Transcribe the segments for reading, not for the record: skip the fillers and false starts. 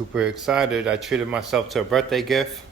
Super excited. I treated myself to a birthday gift.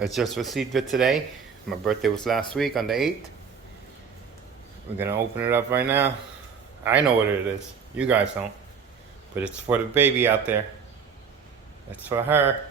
I just received it today. My birthday was last week on the 8th. We're gonna open it up right now. I know what it is. You guys don't. But it's for the baby out there. It's for her.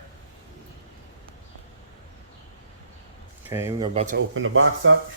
Okay, we're about to open the box up.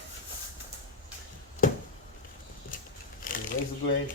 The razor blade.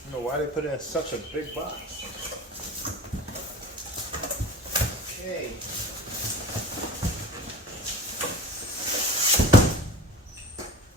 I don't know why they put it in such a big box. Okay.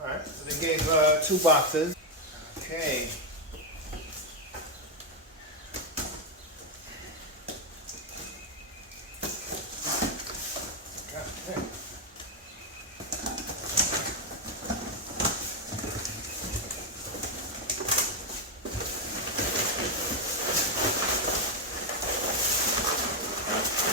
Alright, so they gave 2 boxes. Okay.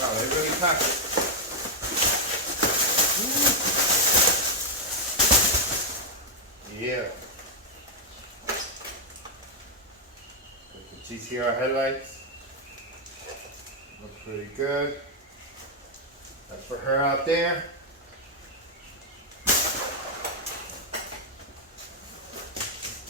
Wow, they really packed it. Yeah. With the GTR headlights. Looks pretty good. That's for her out there.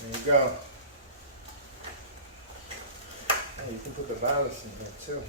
There you go. Oh, you can put the ballast in here too.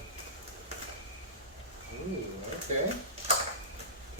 Ooh, okay.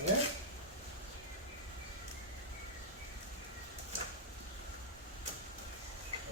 Yeah.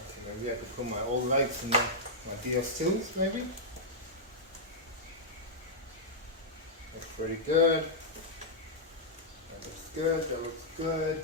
Okay, maybe I could put my old lights in there. My DS2s, maybe? Looks pretty good. That looks good, that looks good.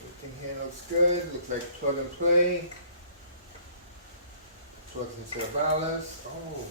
Everything here looks good. Looks like plug and play. Plugs into the ballast. Oh.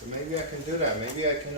So maybe I can do that. Maybe I can,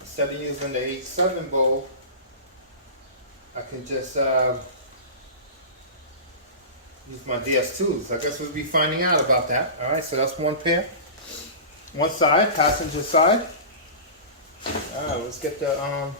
instead of using the H7 bulb, I can just use my DS2s. I guess we'll be finding out about that. Alright, so that's one pair. One side, passenger side. Alright, let's get the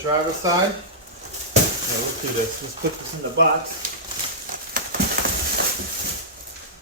driver's side. Yeah, let's do this. Let's put this in the box.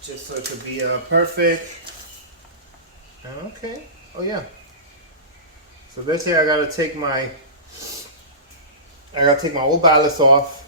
Just so it could be perfect. Okay. Oh yeah. So basically I gotta take my old ballast off.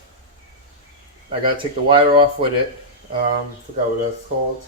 I gotta take the wire off with it. Forgot what that's called.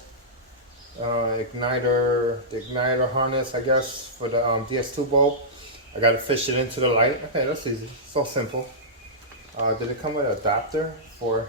The igniter harness, I guess, for the DS2 bulb. I gotta fish it into the light. Okay, that's easy. So simple. Did it come with an adapter for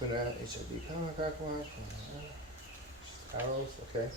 the HID arrows? Okay.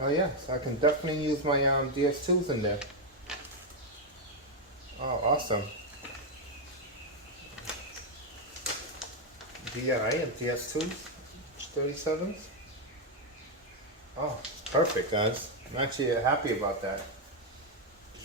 Oh yeah, so I can definitely use my DS2s in there. Oh, awesome. DI and DS2s, 37s. Oh, perfect, guys. I'm actually happy about that.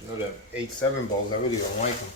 You know, the H7 bulbs, I really don't like them.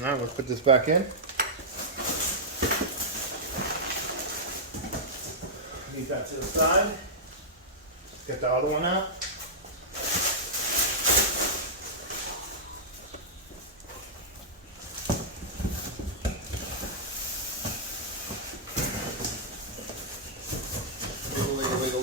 Alright, let's put this back in. Leave that to the side. Get the other one out.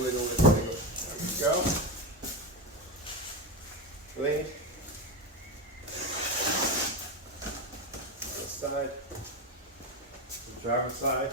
Wiggle. There we go. Blade. Other side. The driver's side.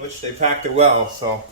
Which they packed it well, so.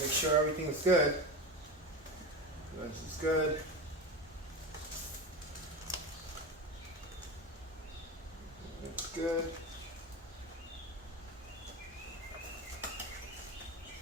Make sure everything is good. Let's just good. Looks good.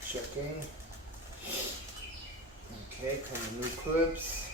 Checking. Okay, come with new clips.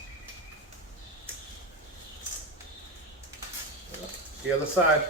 The other side.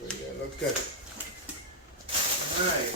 Yeah, look good. Alright.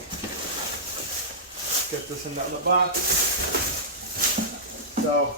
Get this in the other box. So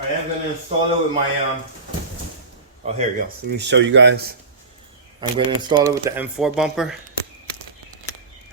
I am going to install it with my oh, here we go. So let me show you guys. I'm going to install it with the M4 bumper.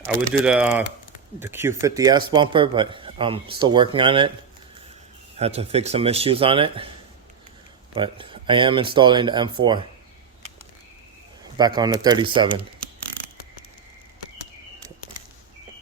I would do the Q50S bumper, but I'm still working on it. Had to fix some issues on it. But I am installing the M4 back on the 37.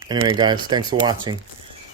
Anyway, guys, thanks for watching.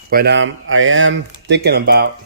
But I am thinking about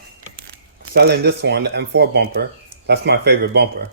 selling this one, the M4 bumper. That's my favorite bumper.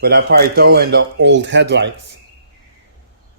But I'll probably throw in the old headlights.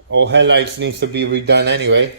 Old headlights needs to be redone anyway.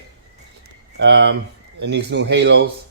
And these new halos.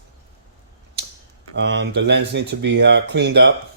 The lens needs to be cleaned up.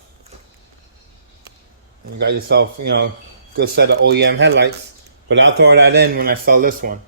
And you got yourself, you know, good set of OEM headlights. But I'll throw that in when I sell this one.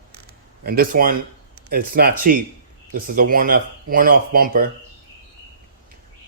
And this one, it's not cheap. This is a one-off bumper.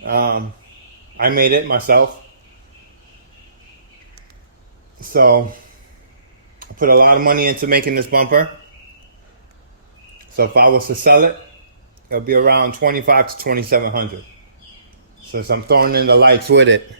I made it myself. So I put a lot of money into making this bumper. So if I was to sell it, it'll be around $2,500 to $2,700. Since I'm throwing in the lights with it.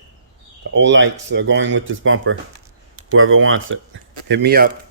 The old lights are going with this bumper. Whoever wants it, hit me up.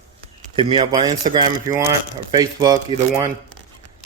Hit me up on Instagram if you want, or Facebook, either one.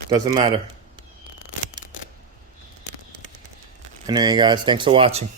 Doesn't matter. Anyway, guys, thanks for watching.